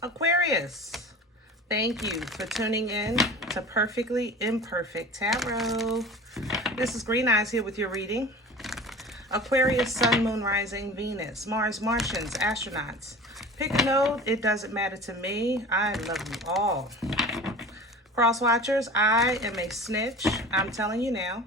Aquarius, thank you for tuning in to Perfectly Imperfect Tarot. This is Green Eyes here with your reading. Aquarius, Sun, Moon, Rising, Venus, Mars, Martians, astronauts. Pick a node, it doesn't matter to me. I love you all. Cross watchers, I am a snitch. I'm telling you now.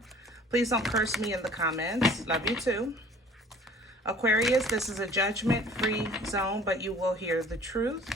Please don't curse me in the comments. Love you too. Aquarius, this is a judgment-free zone, but you will hear the truth.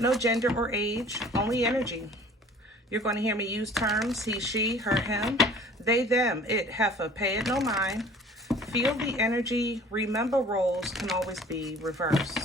No gender or age, only energy. You're going to hear me use terms, he, she, her, him, they, them, it, heifer, pay it no mind. Feel the energy. Remember, roles can always be reversed.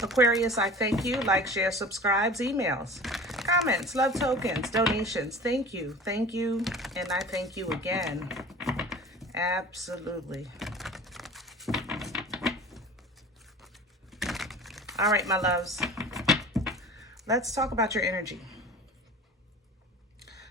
Aquarius, I thank you. Like, share, subscribes, emails, comments, love tokens, donations. Thank you, and I thank you again. Absolutely. All right, my loves. Let's talk about your energy.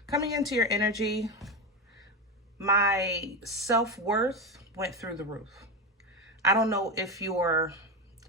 Coming into your energy, my self-worth went through the roof. I don't know if you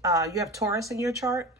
have Taurus in your chart,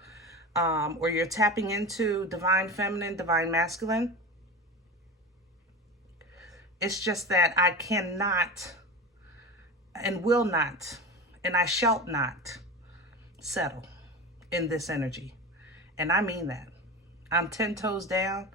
or you're tapping into divine feminine, divine masculine. It's just that I cannot and will not, and I shall not settle in this energy. And I mean that. I'm 10 toes down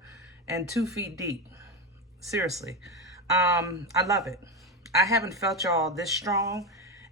and 2 feet deep. Seriously. I love it. I haven't felt y'all this strong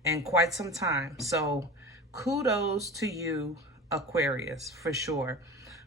in quite some time. So kudos to you, Aquarius, for sure.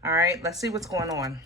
All right, let's see what's going on.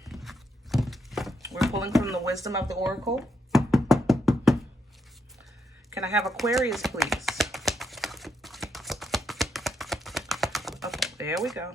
We're pulling from the wisdom of the Oracle. Can I have Aquarius, please? Okay, there we go.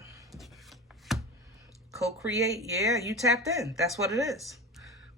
Co-create. Yeah, you tapped in. That's what it is.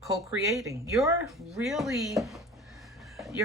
Co-creating. You're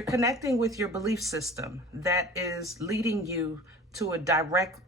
connecting with your belief system that is leading you to a direct,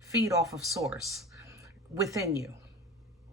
feed off of source within you.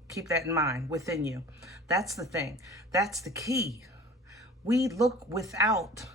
Keep that in mind, within you. That's the thing. That's the key. We look without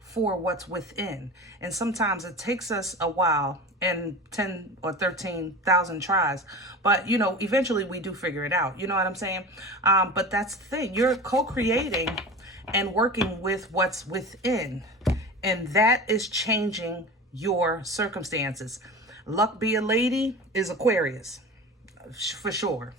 for what's within. And sometimes it takes us a while and 10 or 13,000 tries. But, eventually we do figure it out. You know what I'm saying? But that's the thing. You're co-creating and working with what's within. And that is changing your circumstances. Luck be a lady is Aquarius, for sure.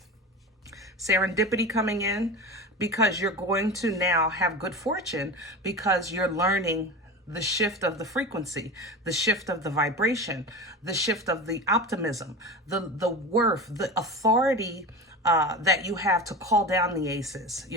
Serendipity coming in, because you're going to now have good fortune because you're learning the shift of the frequency, the shift of the vibration, the shift of the optimism, the worth, the authority that you have to call down the aces,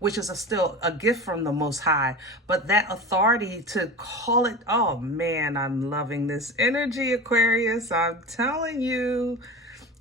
which is still a gift from the Most High. But that authority to call it, oh man, I'm loving this energy, Aquarius. I'm telling you,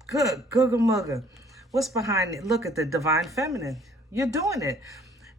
good, googa mugga. What's behind it? Look at the divine feminine. You're doing it.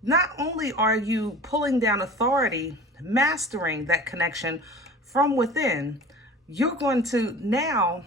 Not only are you pulling down authority, mastering that connection from within, you're going to now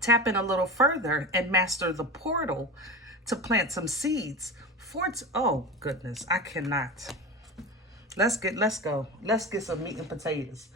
tap in a little further and master the portal to plant some seeds. Oh goodness, I cannot. Let's go. Let's get some meat and potatoes.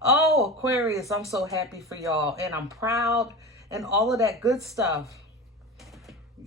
Oh, Aquarius, I'm so happy for y'all, and I'm proud and all of that good stuff.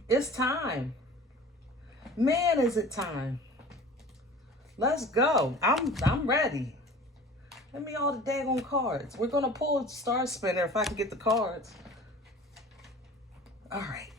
It's time. Man, is it time. Let's go. I'm ready. Let me all the daggone cards. We're going to pull a star spinner if I can get the cards. All right.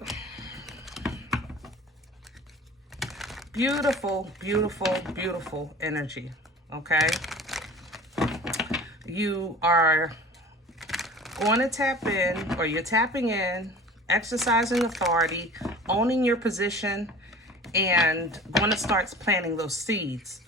Beautiful, beautiful, beautiful energy. Okay. You are going to tap in, or you're tapping in, exercising authority, owning your position, and going to start planting those seeds,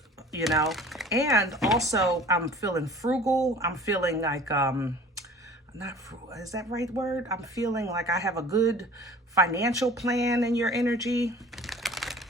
and also I'm feeling frugal. I'm feeling like, not frugal, is that right word? I'm feeling like I have a good financial plan in your energy.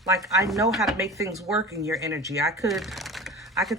Like I know how to make things work in your energy. I could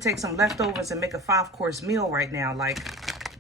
take some leftovers and make a 5-course meal right now. Like,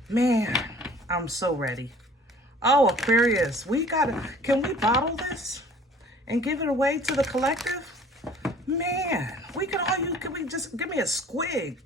man, I'm so ready. Oh, Aquarius, can we bottle this and give it away to the collective? Man, can we just give me a squig?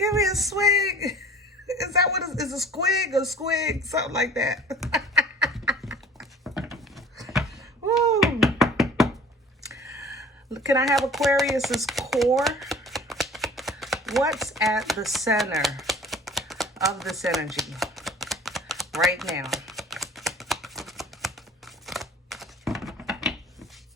Give me a swig. Is that what is a squig or squig? Something like that. Woo. Can I have Aquarius's core? What's at the center of this energy right now?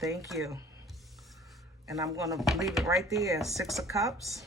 Thank you. And I'm going to leave it right there. 6 of Cups.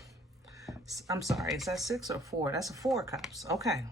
I'm sorry, is that 6 or 4? That's a 4 of Cups. Okay.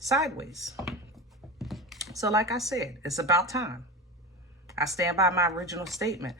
Sideways. So like I said, it's about time. I stand by my original statement.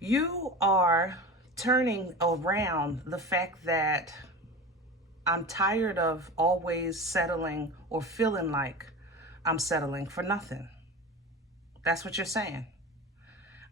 You are turning around the fact that I'm tired of always settling or feeling like I'm settling for nothing. That's what you're saying.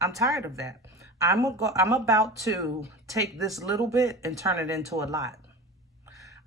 I'm tired of that. I'm about to take this little bit and turn it into a lot.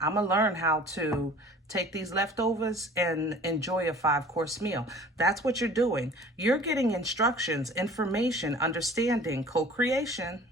I'm going to learn how to take these leftovers and enjoy a 5-course meal. That's what you're doing. You're getting instructions, information, understanding, co-creation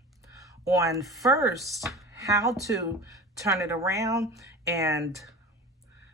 on first how to turn it around and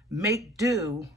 make do.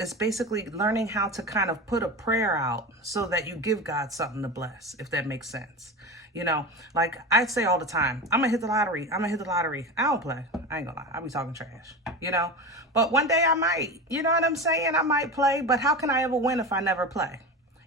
It's basically learning how to kind of put a prayer out so that you give God something to bless, if that makes sense. You know, like I say all the time, I'm going to hit the lottery. I'm going to hit the lottery. I don't play. I ain't going to lie. I be talking trash, you know. But one day I might, you know what I'm saying? I might play, but how can I ever win if I never play?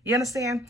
You understand?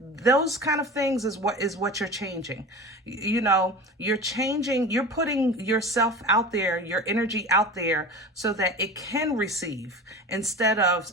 Those kind of things is what you're changing. You know, you're changing, you're putting yourself out there, your energy out there so that it can receive instead of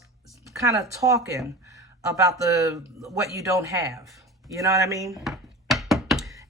kind of talking about what you don't have. You know what I mean?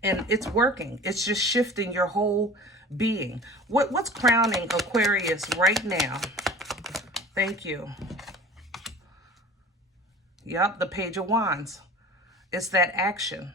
And it's working. It's just shifting your whole being. What's crowning Aquarius right now? Thank you. Yep, the Page of Wands. It's that action.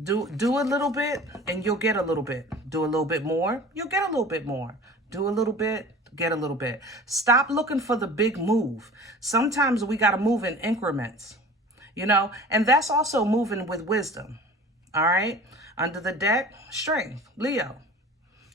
Do a little bit and you'll get a little bit. Do a little bit more, you'll get a little bit more. Do a little bit, get a little bit. Stop looking for the big move. Sometimes we got to move in increments, you know, and that's also moving with wisdom. All right. Under the deck, strength, Leo,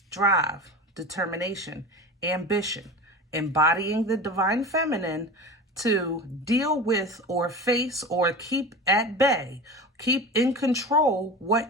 drive, determination, ambition, embodying the divine feminine to deal with or face or keep at bay, keep in control what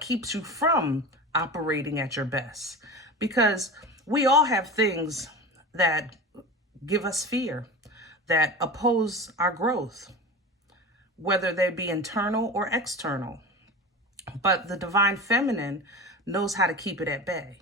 keeps you from operating at your best. Because we all have things that give us fear, that oppose our growth, whether they be internal or external. But the divine feminine knows how to keep it at bay.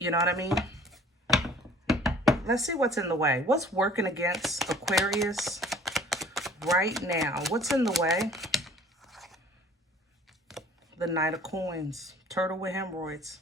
You know what I mean? Let's see what's in the way. What's working against Aquarius right now? What's in the way? The Knight of Coins. Turtle with hemorrhoids.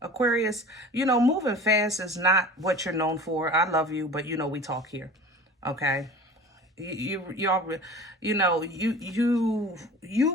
Aquarius, you know, moving fast is not what you're known for. I love you, but you know we talk here. Okay? You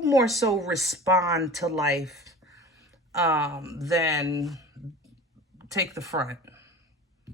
more so respond to life than take the front.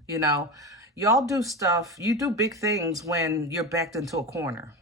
You know, y'all do stuff, you do big things when you're backed into a corner.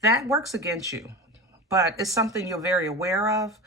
That works against you, but it's something you're very aware of.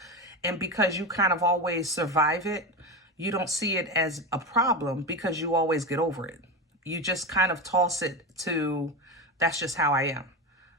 And because you kind of always survive it, you don't see it as a problem because you always get over it. You just kind of toss it to, that's just how I am.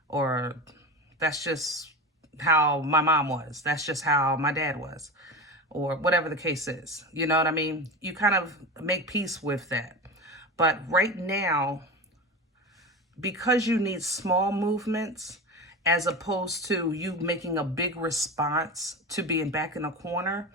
Or that's just how my mom was. That's just how my dad was. Or whatever the case is. You know what I mean? You kind of make peace with that. But right now, because you need small movements, as opposed to you making a big response to being back in a corner,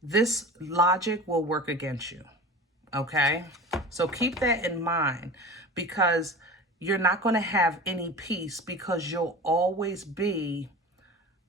this logic will work against you. Okay? So keep that in mind, because you're not going to have any peace, because you'll always be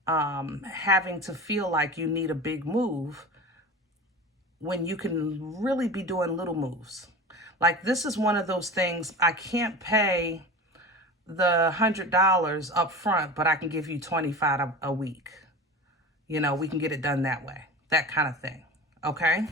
having to feel like you need a big move when you can really be doing little moves. Like, this is one of those things, I can't pay the $100 up front, but I can give you $25 a week. You know, we can get it done that way. That kind of thing. Okay?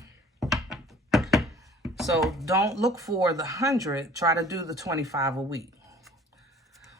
So don't look for the 100, try to do the 25 a week.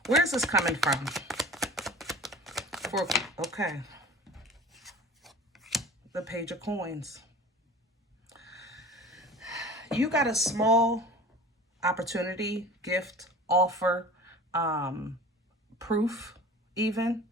Where's this coming from? Okay. the Page of Coins. You got a small opportunity, gift, offer, proof, even,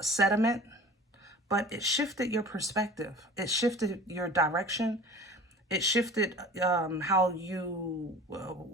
sediment, but it shifted your perspective. It shifted your direction. It shifted how you,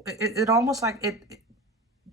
it almost like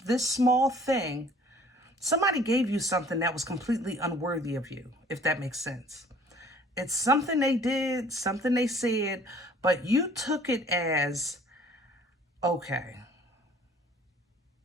this small thing, somebody gave you something that was completely unworthy of you, if that makes sense. It's something they did, something they said, but you took it as, okay,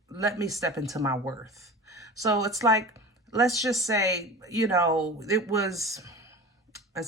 let me step into my worth. So it's like, let's just say, you know, it's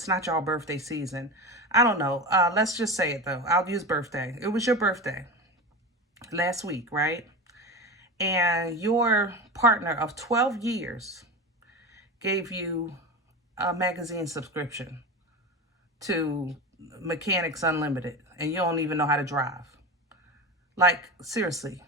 not y'all birthday season. I don't know. Let's just say it though. I'll use birthday. It was your birthday last week, right? And your partner of 12 years gave you a magazine subscription to Mechanics Unlimited, and you don't even know how to drive. Like, seriously.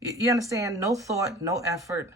You understand? No thought, no effort,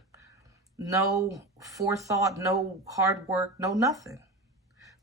no forethought, no hard work, no nothing.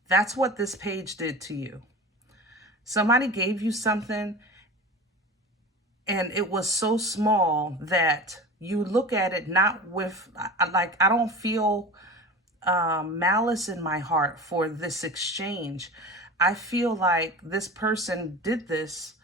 That's what this page did to you. Somebody gave you something, and it was so small that you look at it not with, like, I don't feel malice in my heart for this exchange. I feel like this person did this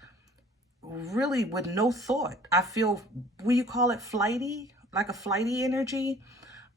really with no thought. I feel, will you call it flighty? Like a flighty energy?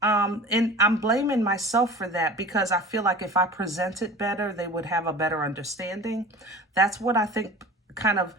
And I'm blaming myself for that because I feel like if I presented better, they would have a better understanding. That's what I think kind of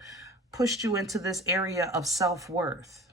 pushed you into this area of self-worth.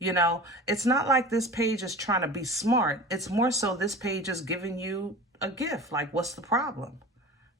You know, it's not like this page is trying to be smart. It's more so this page is giving you a gift. Like, what's the problem?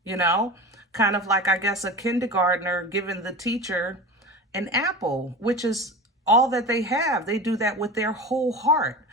You know, kind of like, I guess, a kindergartner giving the teacher an apple, which is all that they have. They do that with their whole heart.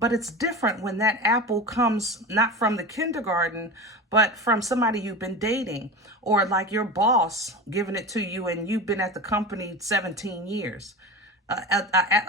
But it's different when that apple comes not from the kindergarten, but from somebody you've been dating, or like your boss giving it to you and you've been at the company 17 years.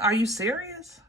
Are you serious?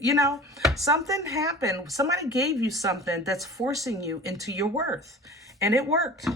You know, something happened. Somebody gave you something that's forcing you into your worth. And it worked.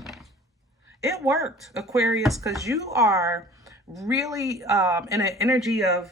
It worked, Aquarius, because you are really in an energy of,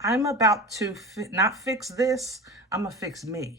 I'm about to not fix this, I'm going to fix me.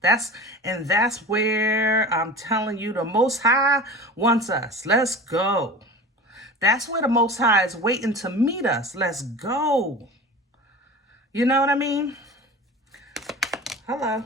That's where I'm telling you the Most High wants us. Let's go. That's where the Most High is waiting to meet us. Let's go. You know what I mean? Hello.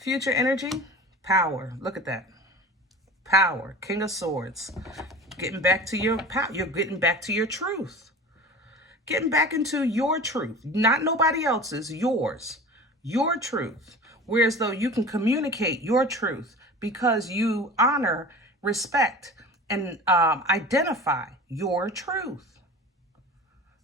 Future energy, power. Look at that. Power, King of Swords. Getting back to your power. You're getting back to your truth. Getting back into your truth. Not nobody else's, yours. Your truth. Whereas though you can communicate your truth because you honor, respect, and identify your truth.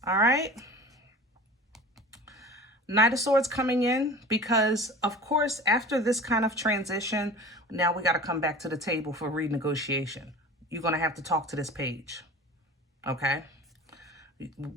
All right? Knight of Swords coming in because, of course, after this kind of transition, now we got to come back to the table for renegotiation. You're going to have to talk to this page. Okay?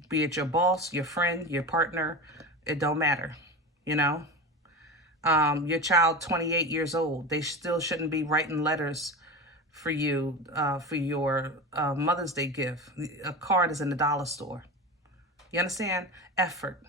Be it your boss, your friend, your partner, it don't matter. You know? Your child, 28 years old, they still shouldn't be writing letters for you, for your Mother's Day gift. A card is in the dollar store. You understand? Effort.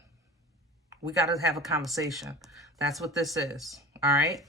We got to have a conversation. That's what this is. All right?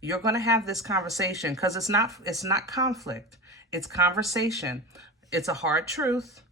You're going to have this conversation because it's not conflict. It's conversation. It's a hard truth.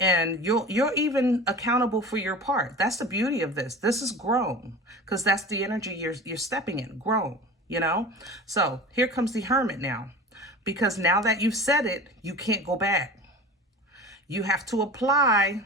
And you're even accountable for your part. That's the beauty of this. This is grown because that's the energy you're stepping in. Grown, you know? So here comes the Hermit now. Because now that you've said it, you can't go back. You have to apply,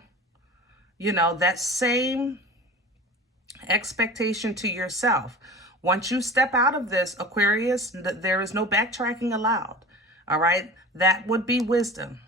you know, that same expectation to yourself. Once you step out of this, Aquarius, there is no backtracking allowed. All right? That would be wisdom.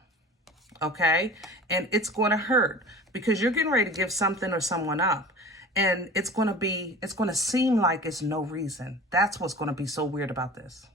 Okay? And it's going to hurt because you're getting ready to give something or someone up. And it's going to seem like it's no reason. That's what's going to be so weird about this.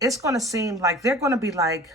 It's going to seem like they're going to be like,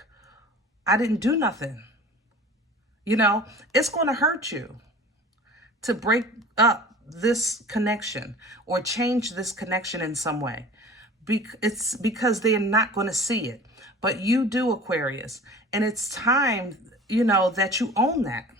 I didn't do nothing. You know, it's going to hurt you to break up this connection or change this connection in some way. It's because they're not going to see it. But you do, Aquarius. And it's time, that you own that.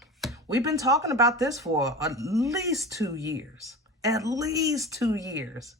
We've been talking about this for at least 2 years. At least 2 years.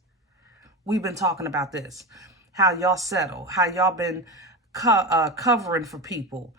We've been talking about this. How y'all settle. How y'all been covering for people.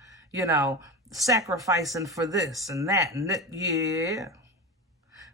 Sacrificing for this and that. Yeah.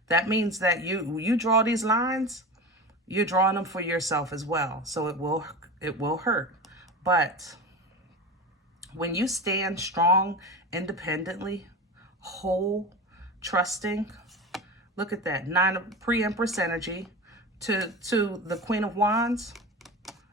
That means that you draw these lines, you're drawing them for yourself as well. So it will hurt. But when you stand strong, independently, whole, trusting, look at that, 9 of pre-Empress energy to the Queen of Wands.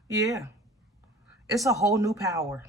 Yeah, it's a whole new power.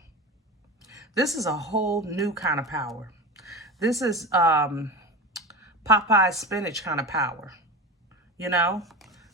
This is a whole new kind of power. This is Popeye spinach kind of power.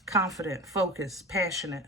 Confident, focused, passionate,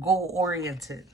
goal-oriented.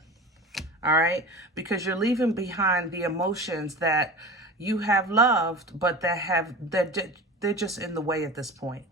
All right? Because you're leaving behind the emotions that you have loved, but they're just in the way at this point.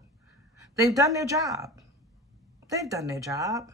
They've done their job. They've done their job.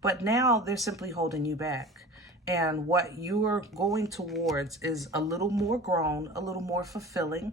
But now they're simply holding you back. And what you are going towards is a little more grown, a little more fulfilling,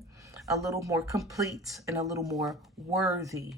a little more complete, and a little more worthy.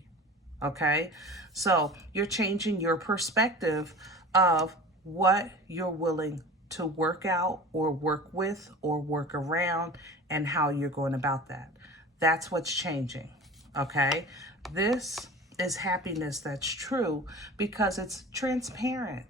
Okay? So you're changing your perspective of what you're willing to work out or work with or work around and how you're going about that. That's what's changing. Okay? This is happiness that's true because it's transparent.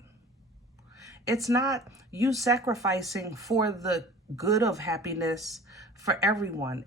It's not you sacrificing for the good of happiness for everyone.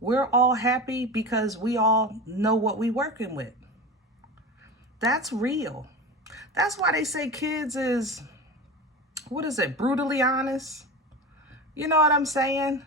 We're all happy because we all know what we're working with. That's real. That's why they say kids is, brutally honest? You know what I'm saying?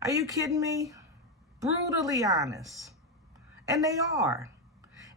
Are you kidding me? Brutally honest. And they are.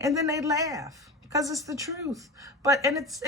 And then they laugh because it's the truth. But it's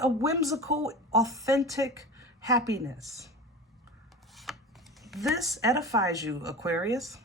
a whimsical, authentic happiness. This edifies you, Aquarius.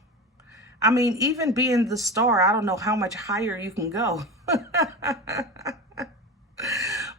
I mean, even being the star, I don't know how much higher you can go.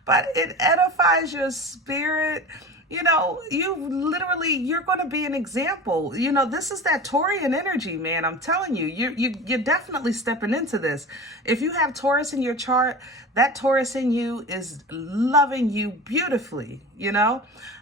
But it edifies your spirit. You're going to be an example. This is that Taurian energy, man. I'm telling you, you're definitely stepping into this. If you have Taurus in your chart, that Taurus in you is loving you beautifully,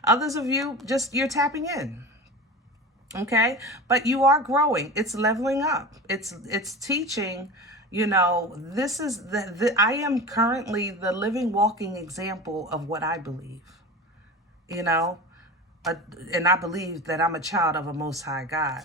Others of you, you're tapping in. Okay? But you are growing. It's leveling up. It's teaching, this is I am currently the living, walking example of what I believe. And I believe that I'm a child of a Most High God.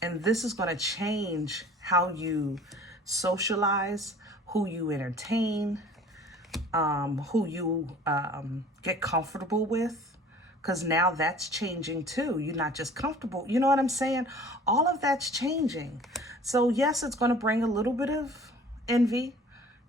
And this is going to change how you socialize, who you entertain, who you get comfortable with. Because now that's changing too. You're not just comfortable. You know what I'm saying? All of that's changing. So yes, it's going to bring a little bit of envy,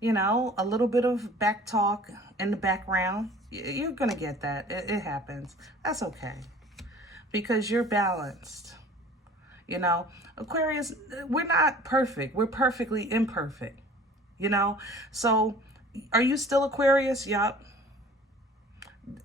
a little bit of back talk in the background. You're going to get that. It happens. That's okay. Because you're balanced. Aquarius, we're not perfect. We're perfectly imperfect. So are you still Aquarius? Yup.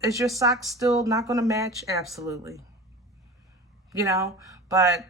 Is your socks still not going to match? Absolutely. But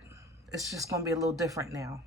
it's just going to be a little different now.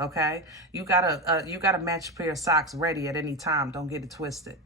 Okay? You got a match pair of socks ready at any time. Don't get it twisted.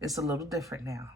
It's a little different now.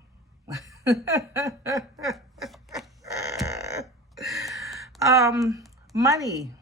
Money.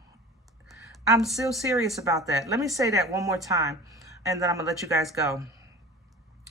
I'm still serious about that. Let me say that one more time, and then I'm going to let you guys go.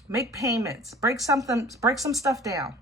Make payments. Break some stuff down.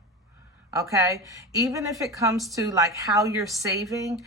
Okay? Even if it comes to like how you're saving,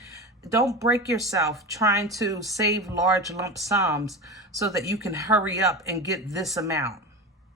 don't break yourself trying to save large lump sums so that you can hurry up and get this amount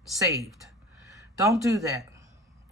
saved. Don't do that.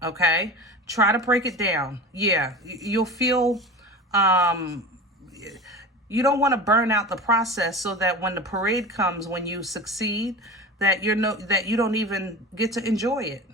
Okay? Try to break it down. Yeah, you'll feel you don't want to burn out the process so that when the parade comes, when you succeed, that you don't even get to enjoy it.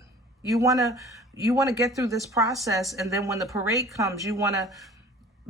You want to get through this process, and then when the parade comes, you want to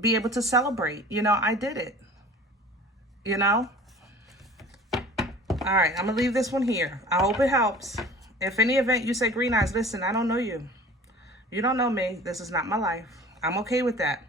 be able to celebrate. I did it. All right, I'm going to leave this one here. I hope it helps. If any event you say, Green Eyes, listen, I don't know you. You don't know me. This is not my life. I'm okay with that.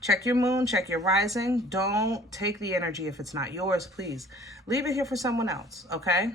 Check your moon, check your rising. Don't take the energy if it's not yours, please. Leave it here for someone else, okay?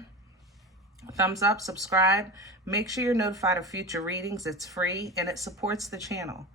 Thumbs up, subscribe. Make sure you're notified of future readings. It's free and it supports the channel.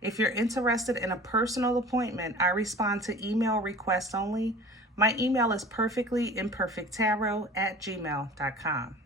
If you're interested in a personal appointment, I respond to email requests only. My email is perfectlyimperfecttarot@gmail.com.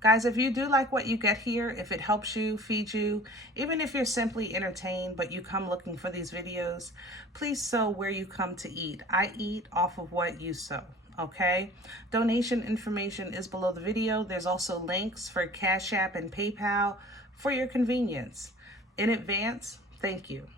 Guys, if you do like what you get here, if it helps you, feeds you, even if you're simply entertained, but you come looking for these videos, please sow where you come to eat. I eat off of what you sow, okay? Donation information is below the video. There's also links for CashApp and PayPal for your convenience. In advance, thank you.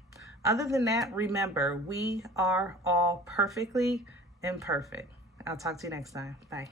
Other than that, remember, we are all perfectly imperfect. I'll talk to you next time. Bye.